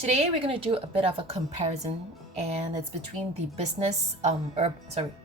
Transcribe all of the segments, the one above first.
Today we're going to do a bit of a comparison, and it's between the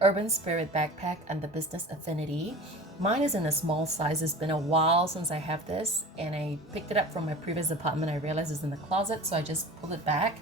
Urban Spirit backpack and the Business Affinity. Mine is in a small size. It's been a while since I have this, and I picked it up from my previous apartment. I realized it's in the closet, so I just pulled it back.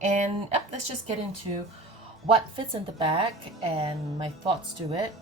And yep, let's just get into what fits in the bag and my thoughts to it.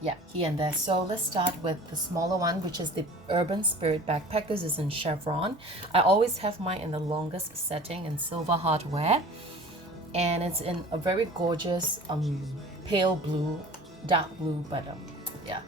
Yeah, here and there. So let's start with the smaller one, which is the Urban Spirit backpack. This is in chevron. I always have mine in the longest setting in silver hardware, and it's in a very gorgeous pale blue, dark blue, but yeah,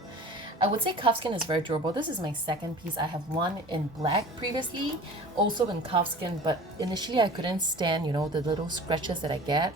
I would say calfskin is very durable. This is my second piece. I have one in black previously, also in calfskin, but initially I couldn't stand, the little scratches that I get,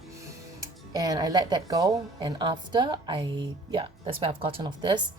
and I let that go. And after that's why I've gotten off this.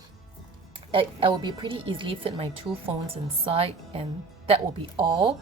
I will be pretty easily fit my two phones inside, and that will be all.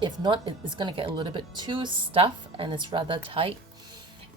If not, it's going to get a little bit too stuffed and it's rather tight.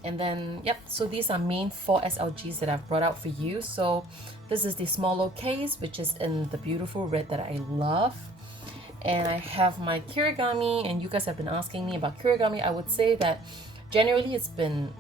And then so these are main 4 SLGs that I've brought out for you. So this is the smaller case, which is in the beautiful red that I love. And I have my Kirigami, and you guys have been asking me about Kirigami. I would say that generally it's been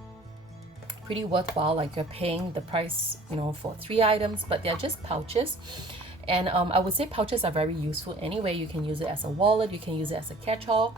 pretty worthwhile. Like, you're paying the price for 3 items, but they're just pouches. And I would say pouches are very useful anyway. You can use it as a wallet, you can use it as a catch-all.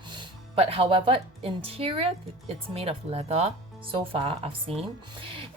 But however, interior, it's made of leather so far I've seen.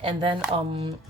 And then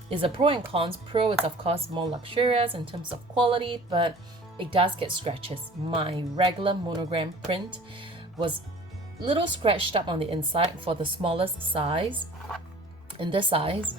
is a pro and cons. Pro, it's of course more luxurious in terms of quality, but it does get scratches. My regular monogram print was little scratched up on the inside for the smallest size. In this size,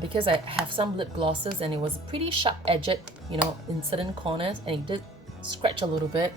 because I have some lip glosses and it was pretty sharp edged, in certain corners, and it did scratch a little bit.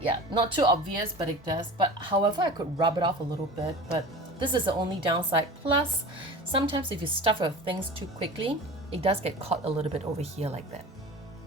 Yeah, not too obvious, but it does. But however, I could rub it off a little bit, but this is the only downside. Plus, sometimes if you stuff your things too quickly, it does get caught a little bit over here like that,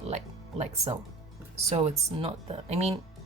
like so. So it's not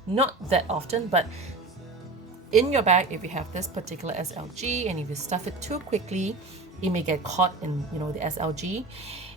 not that often, but in your bag, if you have this particular SLG and if you stuff it too quickly, it may get caught in the SLG.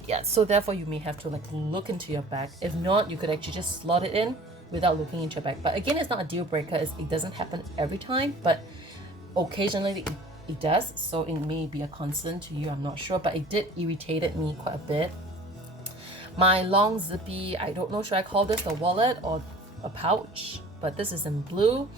Yeah, so therefore you may have to look into your bag. If not, you could actually just slot it in without looking into your bag. But again, it's not a deal breaker. It doesn't happen every time, but occasionally it does. So it may be a concern to you, I'm not sure, but it did irritated me quite a bit. My long zippy, I don't know, should I call this a wallet or a pouch, but this is in blue.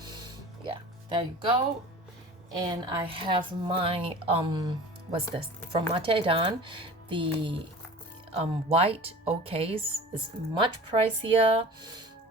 Yeah, there you go. And I have my what's this from Mateidan, the white O case. Is much pricier,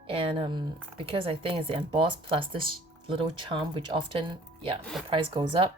and because I think it's the embossed plus this little charm, which often the price goes up.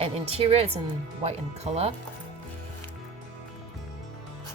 And interior is in white in color.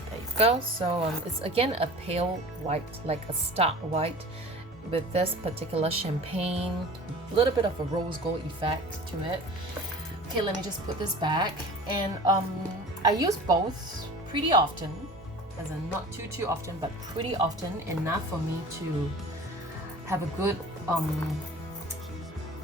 There you go. So it's again a pale white, like a stark white, with this particular champagne, a little bit of a rose gold effect to it. Okay, let me just put this back. And I use both pretty often, as in not too often, but pretty often, enough for me to have a good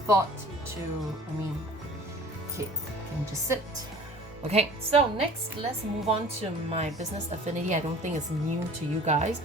thought to, okay, can just sit. Okay, so next let's move on to my Business Affinity. I don't think it's new to you guys.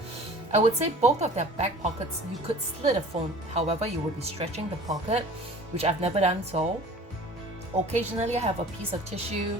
I would say both of their back pockets, you could slit a phone. However, you would be stretching the pocket, which I've never done so. Occasionally, I have a piece of tissue,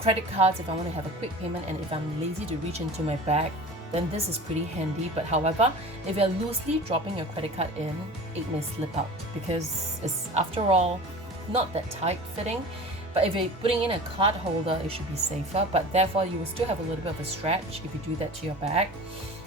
credit cards if I want to have a quick payment, and if I'm lazy to reach into my bag, then this is pretty handy. But however, if you're loosely dropping your credit card in, it may slip out because it's, after all, not that tight fitting. But if you're putting in a card holder, it should be safer, but therefore you will still have a little bit of a stretch if you do that to your bag.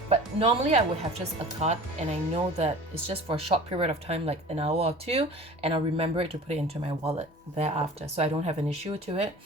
But normally I would have just a card, and I know that it's just for a short period of time, like an hour or two, and I'll remember it to put it into my wallet thereafter, so I don't have an issue to it.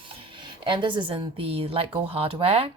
And this is in the light gold hardware,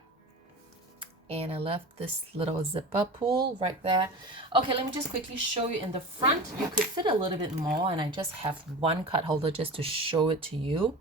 and I left this little zipper pull right there. Okay, let me just quickly show you in the front. You could fit a little bit more, and I just have one card holder just to show it to you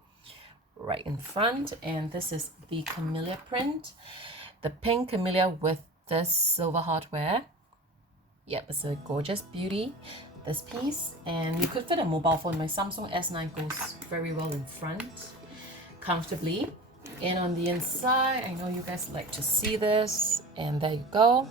right in front. And this is the camellia print, the pink camellia with this silver hardware. Yep, it's a gorgeous beauty, this piece. And you could fit a mobile phone. My Samsung S9 goes very well in front, comfortably. And on the inside, I know you guys like to see this, and there you go.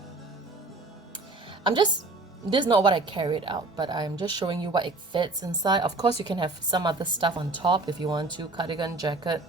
I'm just this is not what I carried out, but I'm just showing you what it fits inside. Of course, you can have some other stuff on top if you want to, cardigan, jacket.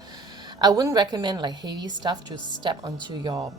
I wouldn't recommend like heavy stuff to step onto your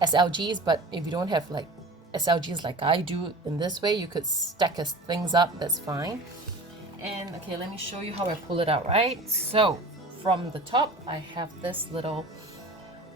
SLGs, but if you don't have like SLGs like I do in this way, you could stack things up, that's fine. And okay, let me show you how I pull it out, right? So from the top, I have this little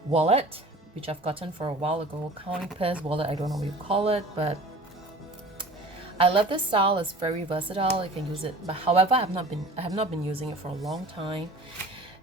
wallet, which I've gotten for a while ago, counting purse wallet, I don't know what you call it, but I love this style. It's very versatile. I can use it, but however, I have not been using it for a long time.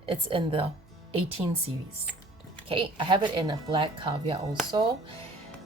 It's in the 18 series. Okay, I have it in a black caviar also.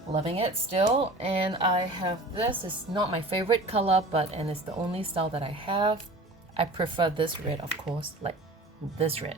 Loving it still. And I have this. It's not my favorite color, and it's the only style that I have. I prefer this red, of course, like this red.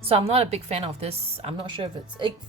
So I'm not a big fan of this. I'm not sure if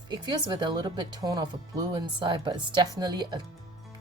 it feels with a little bit tone of a blue inside, but it's definitely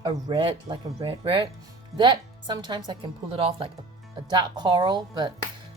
a red, like a red. That sometimes I can pull it off like a dark coral, but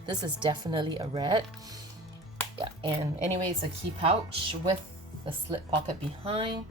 this is definitely a red. Yeah, and anyway, it's a key pouch with a slip pocket behind.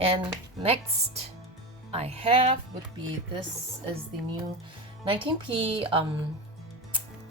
And next I have would be, this is the new 19p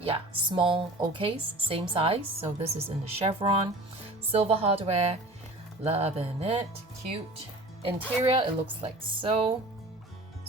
yeah, small O case, same size. So this is in the chevron, silver hardware, loving it, cute. Interior, it looks like so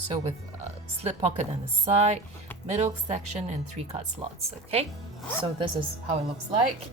with a slip pocket on the side, middle section, and 3 card slots. Okay, so this is how it looks like.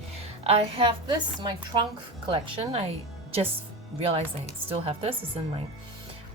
I have this, my trunk collection. I just realized I still have this. It's in my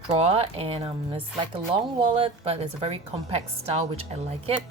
drawer, and it's like a long wallet, but it's a very compact style, which I like it.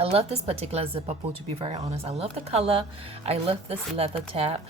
I love this particular zipper pull, to be very honest. I love the color. I love this leather tab.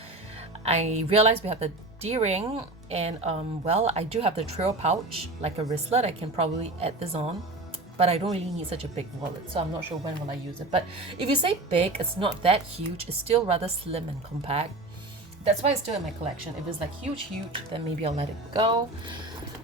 I realized we have the D-ring, and well, I do have the trail pouch, like a wristlet. I can probably add this on, but I don't really need such a big wallet, so I'm not sure when will I use it. But if you say big, it's not that huge. It's still rather slim and compact. That's why it's still in my collection. If it's like huge, then maybe I'll let it go.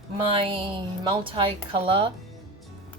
My multi-color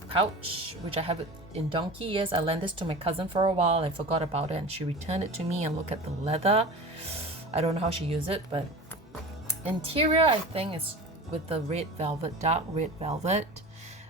pouch, which I have it in donkey years. I lent this to my cousin for a while. I forgot about it, and she returned it to me. And look at the leather. I don't know how she used it, but interior, I think, is with the red velvet, dark red velvet,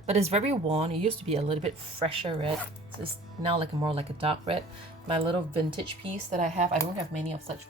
but it's very worn. It used to be a little bit fresher red. It's now like more like a dark red. My little vintage piece that I have, I don't have many of such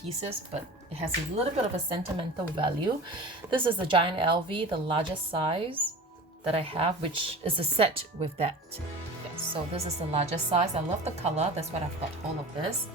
pieces, but it has a little bit of a sentimental value. This is the giant LV, the largest size that I have, which is a set with that. Yes, so this is the largest size. I love the color. That's why I've got hold of this.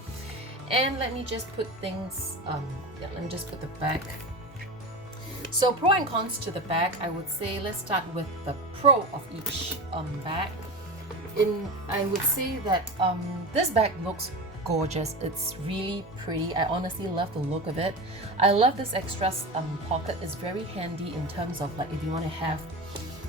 And let me just put things, let me just put the back. So pro and cons to the bag, I would say, let's start with the pro of each bag. I would say that this bag looks gorgeous. It's really pretty. I honestly love the look of it. I love this extra pocket. It's very handy in terms of like if you want to have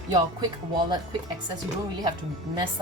your quick wallet, quick access. You don't really have to mess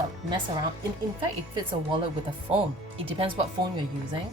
around. In fact, it fits a wallet with a phone. It depends what phone you're using,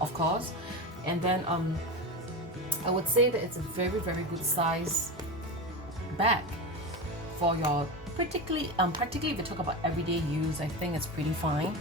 of course. And then I would say that it's a very, very good size bag for your particularly if you talk about everyday use. I think it's pretty fine.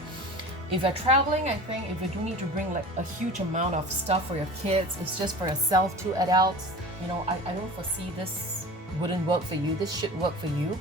If you're traveling, I think if you do need to bring like a huge amount of stuff for your kids, it's just for yourself, 2 adults, you know, I don't foresee this wouldn't work for you. This should work for you.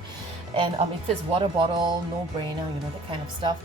And it fits water bottle, no brainer, you know, that kind of stuff.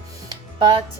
But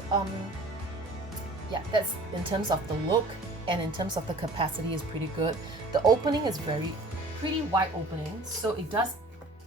yeah, that's in terms of the look, and in terms of the capacity is pretty good. The opening is pretty wide opening, so it does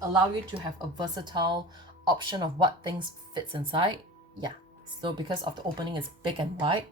allow you to have a versatile option of what things fits inside. Yeah, so because of the opening is big and wide.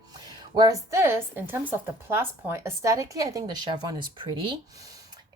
Whereas this, in terms of the plus point, aesthetically, I think the chevron is pretty.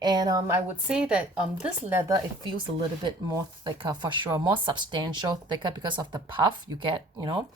And I would say that this leather, it feels a little bit more thicker for sure, more substantial, thicker because of the puff you get, you know.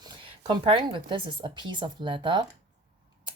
Comparing with this is a piece of leather.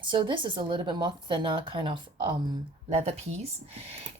So this is a little bit more thinner kind of leather piece.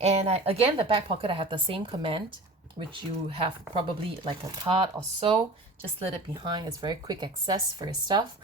And again, the back pocket, I have the same command, which you have probably like a card or so. Just slid it behind. It's very quick access for your stuff.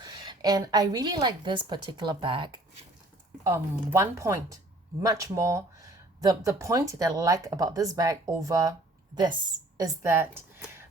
And I really like this particular bag. One point, much more. The point that I like about this bag over this is that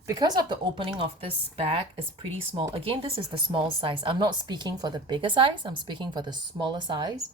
because of the opening of this bag is pretty small. Again, this is the small size. I'm not speaking for the bigger size. I'm speaking for the smaller size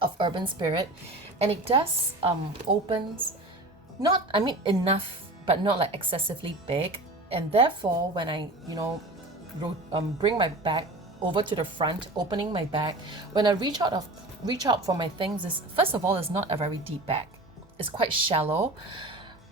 of Urban Spirit. And it does opens not, I mean, enough, but not like excessively big. And therefore, when I, bring my bag over to the front, opening my bag, when I reach out for my things, is first of all, it's not a very deep bag. It's quite shallow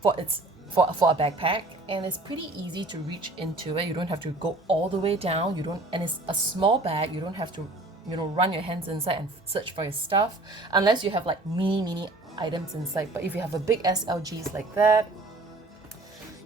for its for a backpack, and it's pretty easy to reach into it. You don't have to go all the way down. You don't, and it's a small bag. You don't have to, run your hands inside and search for your stuff unless you have like mini items inside. But if you have a big SLGs like that,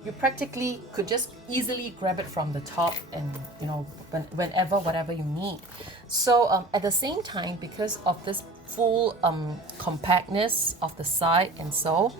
you practically could just easily grab it from the top and whenever whatever you need. So at the same time, because of this full compactness of the side, and so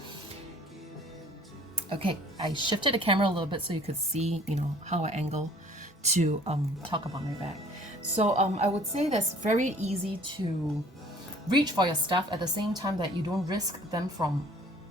okay, I shifted the camera a little bit so you could see how I angle to talk about my bag. So I would say that's very easy to reach for your stuff at the same time that you don't risk them from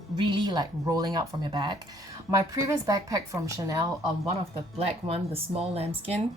really like rolling out from your bag. My previous backpack from Chanel, one of the black one, the small lambskin,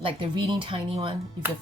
like the really tiny one, if you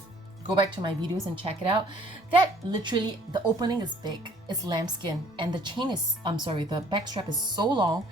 go back to my videos and check it out, that literally, the opening is big, it's lambskin, and the chain is, the back strap is so long.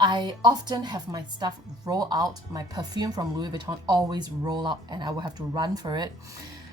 I often have my stuff roll out. My perfume from Louis Vuitton always roll out, and I will have to run for it.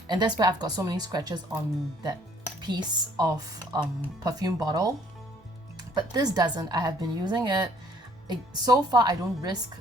And that's why I've got so many scratches on that piece of perfume bottle. But this doesn't. I have been using it. So far, I don't risk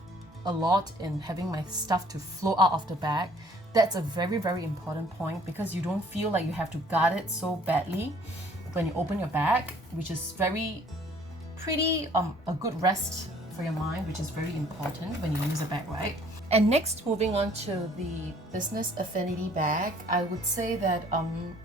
a lot in having my stuff to flow out of the bag. That's a very, very important point, because you don't feel like you have to guard it so badly when you open your bag, which is pretty a good rest for your mind, which is very important when you use a bag, right? And next, moving on to the Business Affinity bag, I would say that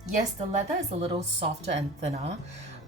yes, the leather is a little softer and thinner.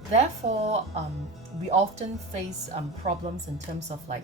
Therefore, we often face problems in terms of like,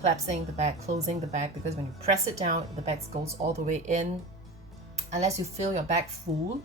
collapsing the bag, closing the bag, because when you press it down, the bag goes all the way in, unless you fill your bag full.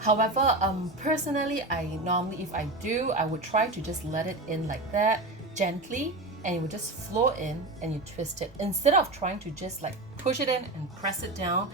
However, personally, if I do, I would try to just let it in like that, gently, and it would just flow in, and you twist it. Instead of trying to just like push it in and press it down.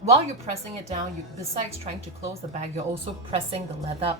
While you're pressing it down, besides trying to close the bag, you're also pressing the leather,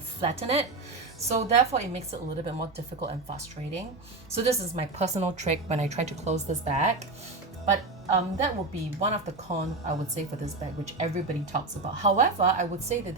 flatten it. So therefore it makes it a little bit more difficult and frustrating. So this is my personal trick when I try to close this bag. But that would be one of the cons, I would say, for this bag, which everybody talks about. However, I would say that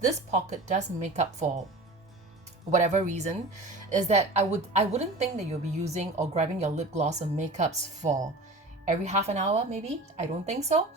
this pocket does make up for whatever reason, is that I wouldn't think that you'll be using or grabbing your lip gloss and makeups for every half an hour, maybe. I don't think so.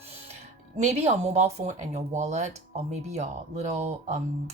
Maybe your mobile phone and your wallet, or maybe your little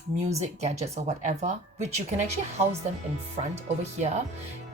music gadgets or whatever, which you can actually house them in front over here.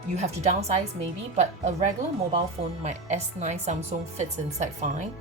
You have to downsize maybe, but a regular mobile phone, my S9 Samsung, fits inside fine.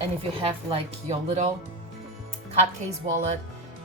And if you have like your little card case wallet,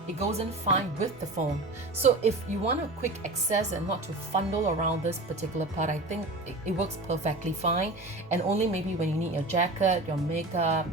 it goes in fine with the phone. So if you want a quick access and not to fondle around this particular part, I think it works perfectly fine. And only maybe when you need your jacket, your makeup,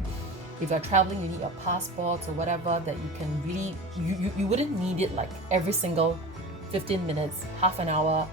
if you're traveling, you need your passports or whatever, that you can really, you wouldn't need it like every single 15 minutes, half an hour,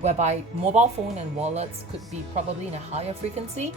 whereby mobile phone and wallets could be probably in a higher frequency.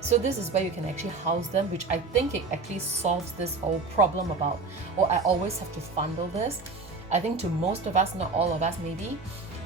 So this is where you can actually house them, which I think it actually solves this whole problem about, or I always have to fondle this. I think to most of us, not all of us maybe,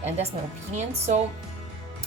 and that's my opinion. So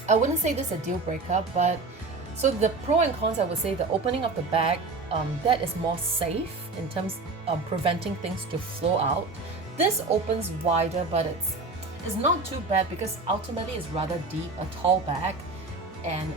I wouldn't say this is a deal breaker, but so the pro and cons, I would say the opening of the bag, that is more safe in terms of preventing things to flow out. This opens wider, but it's not too bad, because ultimately it's rather deep, a tall bag, and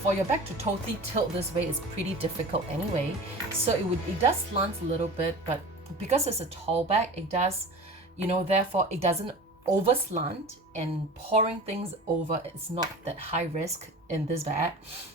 for your bag to totally tilt this way is pretty difficult anyway. So it does slant a little bit, but because it's a tall bag, it does, therefore it doesn't over slant, and pouring things over, it's not that high risk in this bag.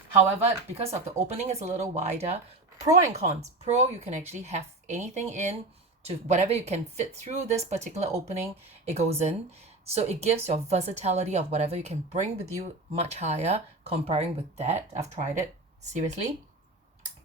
However, because of the opening is a little wider, pro and cons. Pro, you can actually have anything in, to whatever you can fit through this particular opening, it goes in. So it gives your versatility of whatever you can bring with you much higher, comparing with that. I've tried it, seriously.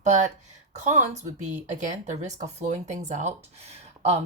But cons would be, again, the risk of flowing things out,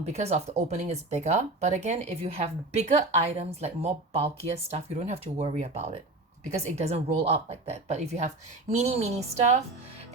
because of the opening is bigger. But again, if you have bigger items, like more bulkier stuff, you don't have to worry about it, because it doesn't roll out like that. But if you have mini stuff,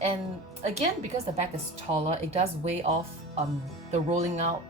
and again, because the bag is taller, it does weigh off the rolling out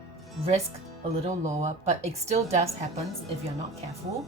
risk a little lower, but it still does happen if you're not careful.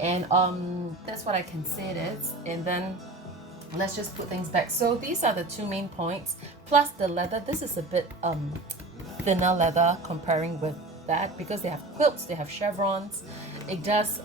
And that's what I can say it is. And then let's just put things back. So these are the two main points, plus the leather. This is a bit thinner leather comparing with that, because they have quilts, they have chevrons. It does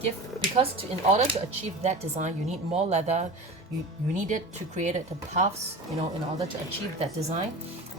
give, because in order to achieve that design, you need more leather. You need it to create it, the puffs, in order to achieve that design.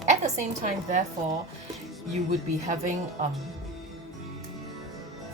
At the same time, therefore, you would be having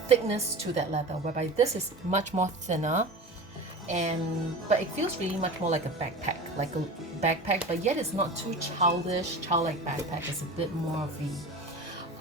thickness to that leather, whereby this is much more thinner, but it feels really much more like a backpack, but yet it's not too childlike backpack. It's a bit more of a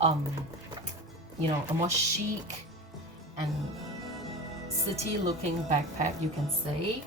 a more chic and city looking backpack, you can say.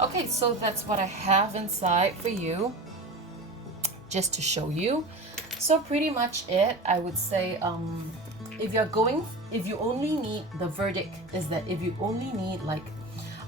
Okay, so that's what I have inside for you, just to show you. So pretty much it, I would say, if you only need, the verdict is that if you only need like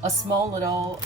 a small little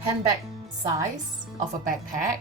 handbag size of a backpack,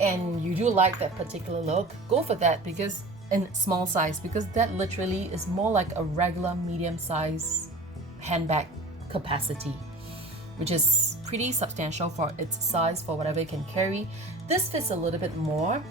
and you do like that particular look, go for that, because in small size, because that literally is more like a regular medium size handbag capacity, which is pretty substantial for its size, for whatever it can carry. This fits a little bit more,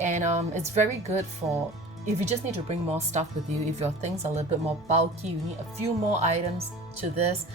and it's very good for if you just need to bring more stuff with you. If your things are a little bit more bulky, you need a few more items to this.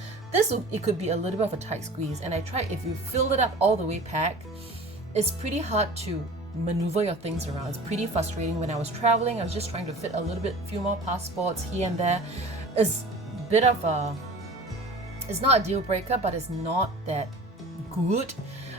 It could be a little bit of a tight squeeze, and I tried, if you fill it up all the way packed, it's pretty hard to maneuver your things around. It's pretty frustrating. When I was traveling, I was just trying to fit a little bit, few more passports here and there. It's a bit of a, it's not a deal breaker, but it's not that good.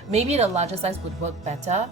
Maybe the larger size would work better.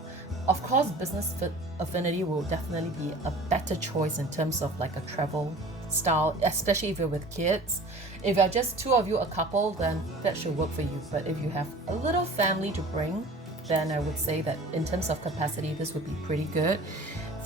Of course, business fit Affinity will definitely be a better choice in terms of like a travel style, especially if you're with kids. If you're just two of you, a couple, then that should work for you. But if you have a little family to bring, then I would say that in terms of capacity, this would be pretty good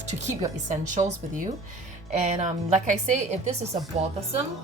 to keep your essentials with you. And like I say, if this is a bothersome,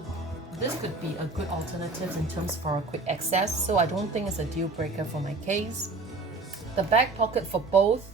this could be a good alternative in terms for a quick access. So I don't think it's a deal breaker for my case. The back pocket for both,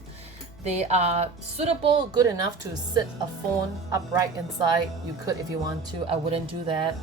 they are suitable, good enough to sit a phone upright inside. You could if you want to. I wouldn't do that,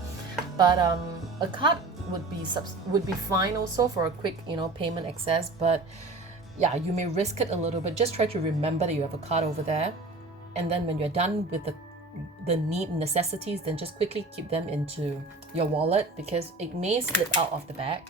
but a card would be fine also for a quick payment access. But yeah, you may risk it a little bit. Just try to remember that you have a card over there, and then when you're done with the necessities, then just quickly keep them into your wallet, because it may slip out of the bag,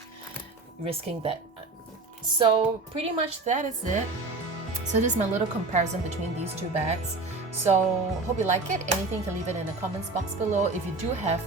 risking that. So pretty much that is it. So this is my little comparison between these two bags. So hope you like it. Anything, you can leave it in the comments box below. If you do have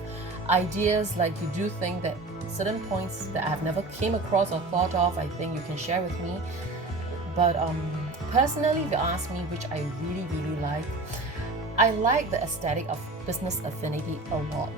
ideas, like you do think that certain points that I have never came across or thought of, I think you can share with me. But personally, if you ask me, which I really like, I like the aesthetic of Business Affinity a lot.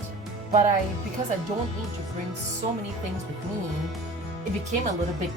But because I don't need to bring so many things with me, it became a little bit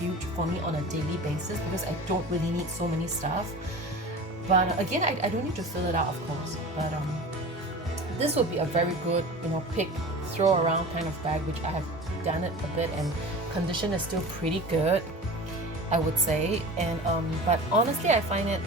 huge for me on a daily basis, because I don't really need so many stuff. But again, I don't need to fill it out, of course. But this would be a very good, pick, throw around kind of bag, which I have done it a bit, and condition is still pretty good, I would say. And but honestly, I find it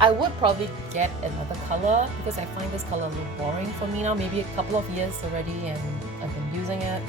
I would probably get another color, because I find this color a little boring for me now. Maybe a couple of years already and I've been using it.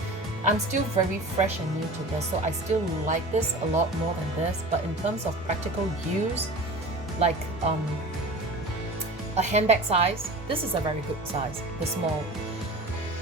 I'm still very fresh and new to this, so I still like this a lot more than this. But in terms of practical use, like a handbag size, this is a very good size, the small.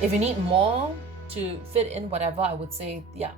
If you need more to fit in whatever, I would say, yeah,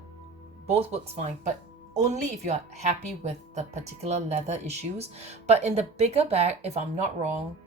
both works fine, but only if you are happy with the particular leather issues. But in the bigger bag, if I'm not wrong,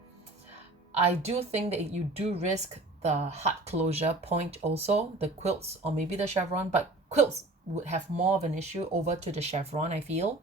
I do think that you do risk the heart closure point also, the quilts or maybe the chevron, but quilts would have more of an issue over to the chevron, I feel.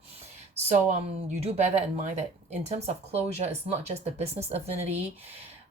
So you do bear that in mind, that in terms of closure, it's not just the Business Affinity,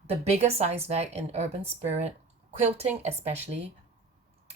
the bigger size bag in Urban Spirit, quilting especially.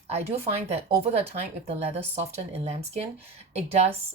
I do find that over the time, if the leather soften in lambskin, it does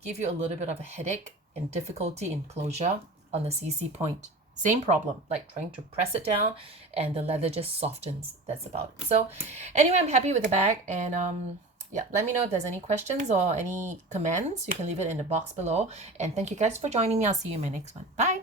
give you a little bit of a headache and difficulty in closure on the CC point. Same problem, like trying to press it down and the leather just softens. That's about it. So anyway, I'm happy with the bag, and Yeah, let me know if there's any questions or any comments. You can leave it in the box below. And thank you guys for joining me. I'll see you in my next one. Bye.